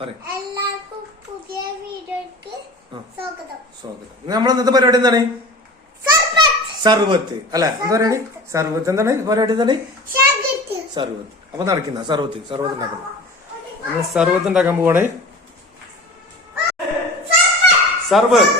എല്ലാവർക്കും പുതിയ വീഡിയോയ്ക്ക് സ്വാഗതം. നമ്മൾ ഇന്നത്തെ പരിപാടി എന്താണ്? സർവത്ത് അല്ലെ? എന്താ പരിപാടി? സർവത്ത് എന്താണ് പരിപാടി? എന്താണ് സർവത്ത്? അപ്പൊ നടക്കുന്ന സർവത്ത് ഉണ്ടാക്കണം. നമ്മൾ സർവത്ത് ഉണ്ടാക്കാൻ പോവാണ്. സർവത്ത്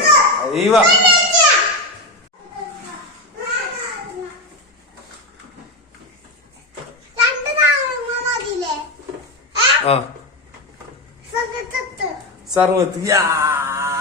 സർവത്ത്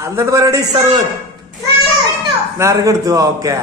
എന്താ പരിപാടി? സർവത്ത് നാരങ്ങെടുത്തു. ഓക്കെ.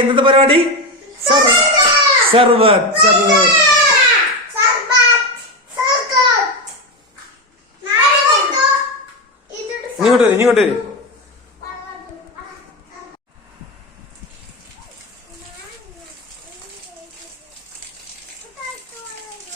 ഇന്നത്തെ പരിപാടി സർവത്ത് സർവത്ത്. ഇങ്ങോട്ട് വരും.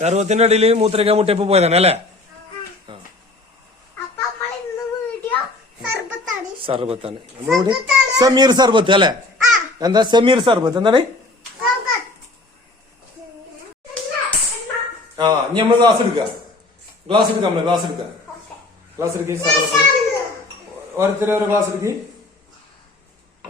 സർവത്തിന്റെ ഇടയില് മൂത്രയ്ക്കാൻ മുട്ടിയപ്പോ പോയതാണ് അല്ലേ? സർബത്താണ്. നമ്മളോട് സമീർ സർബത്ത് അല്ലെ? എന്താ സമീർ സർബത്ത്? എന്താണ്? ഇനി നമ്മള് ഗ്ലാസ് എടുക്കുക. നമ്മള് ഗ്ലാസ് എടുക്ക. സർബത്ത് ഓരോരുത്തരും ഓരോ ഗ്ലാസ് എടുക്കി.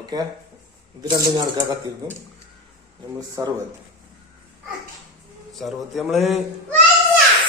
ഓക്കെ. ഇത് രണ്ടും ഞാൻ എടുക്കാൻ കത്തിയിരുന്നു. നമ്മൾ സർവത്ത് നമ്മള്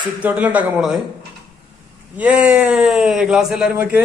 സിറ്റ് ഔട്ടിൽ ഉണ്ടാക്കാൻ പോണത്. ഗ്ലാസ് എല്ലാരും വെക്കേ.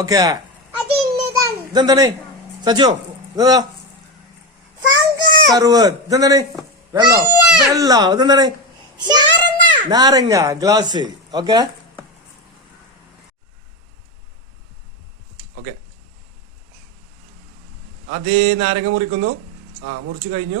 ഓക്കെ. ഇതെന്താണ് സച്ചോ? ഇതാ സർവത്ത്. ഇതെന്താണ്? വെള്ളം. ഇതെന്താണ്? നാരങ്ങ ഗ്ലാസ്. ഓക്കെ. അത് നാരങ്ങ മുറിക്കുന്നു. മുറിച്ചു കഴിഞ്ഞു.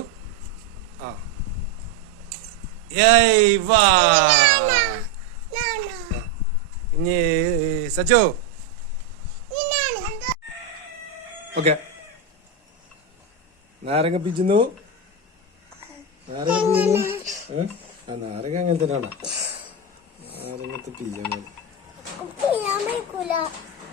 ഇനി സച്ചോ. ഓക്കെ. നാരങ്ങ പിച്ചുന്നു. നാരങ്ങ അങ്ങനെ തന്നെയാണ്. നാരങ്ങത്തെ പിഴിയാൻ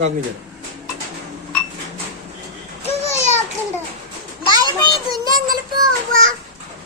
കളഞ്ഞില്ല.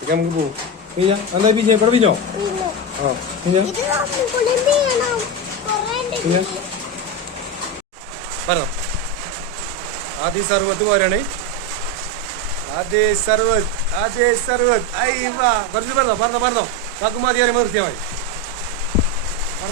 നമുക്ക് പോവും. എന്താ പിഞ്ഞോ? ഇവിടെ പിഞ്ഞോ? പറഞ്ഞോ. ആദ്യ സർവത്ത് പോരാണ്. പറഞ്ഞോ. കാക്കു മതി നിർത്തിയാ മതി.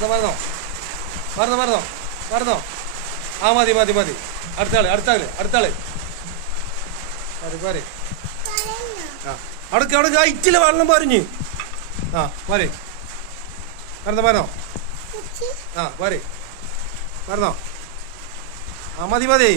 പറഞ്ഞോ. മതി. അടുത്താള് അവിടെ ഐറ്റില് വെള്ളം പറഞ്ഞ്. പറഞ്ഞോ. പറഞ്ഞോ. മതി.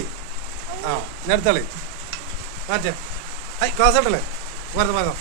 അടുത്താള് മാറ്റേ. ക്ലാസ് ആട്ടല്ലേ? പറഞ്ഞോ.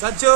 സച്ചോ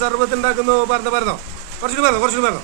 സർബത്ത് ഉണ്ടാക്കുന്നു. പറഞ്ഞോ. കുറച്ചുകൂടി പറഞ്ഞോ.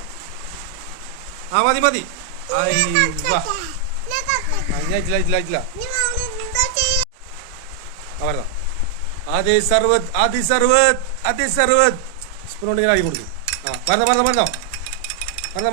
മതി. അയച്ചില്ല. പറഞ്ഞോ. ആദ്യ സർവത്ത് സ്പൂണോണ്ടിങ്ങനെ ആക്കി കൊടുക്കും.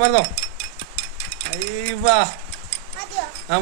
പറഞ്ഞോ.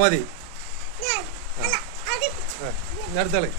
മതി. അടുത്താളെ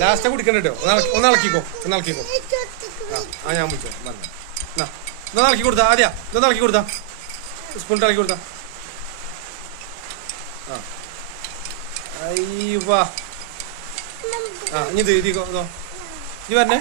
ലാസ്റ്റ് കുടിക്കണ്ട കേട്ടോ. ഒന്ന് ഇളക്കിക്കോ. ഞാൻ വിളിച്ചോ. ഒന്ന് ഇളക്കി കൊടുത്താ. ഇതൊന്ന് ഇളക്കി കൊടുത്താ. സ്പൂണിട്ട് ഇളക്കി കൊടുത്താ. ഇനി ഇതിക്കോ. ഇനി പറഞ്ഞേ.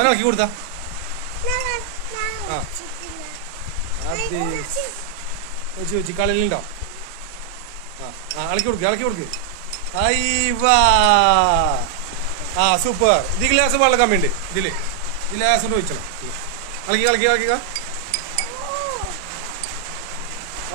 ഇളക്കി കൊടുത്താ. വെച്ച് കളിയിലുണ്ടോ? ഇളക്കി കൊടുക്ക്. സൂപ്പർ. ഇത് ഗ്ലാസ് വെള്ളം കമ്മിയുണ്ട്. ഇതില് ഗ്ലാസ് കൊണ്ട് വെച്ചോ. ഇളക്കി.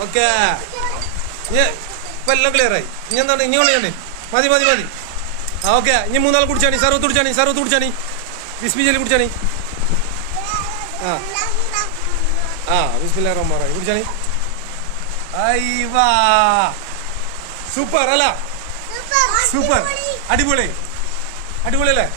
ഓക്കെ. ഇപ്പൊ എല്ലാം ക്ലിയർ ആയി. ഇനി എന്താണ്? ഇനി മതി. ഓക്കെ. ഇനി മൂന്നാൾ കുടിച്ചാണി. സർവത്ത് കുടിച്ചാണി. ബിസ്മില്ലാഹി കുടിച്ചാണി. ബിസ്മില്ലാഹിർ റഹ്മാനിർ റഹീം കുടിച്ചാണി. സൂപ്പർ അല്ല? സൂപ്പർ. അടിപൊളി അല്ലേ?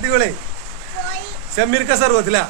അടിപൊളി. ഷമീർക്ക സർവത്തില്ല.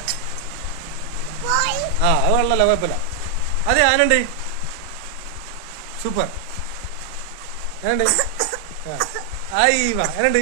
അത് വെള്ളല്ല, കുഴപ്പമില്ല. അതെ ആനുണ്ട്. സൂപ്പർ. എന്നുണ്ട്? ആയി വാ, എന്നുണ്ട്?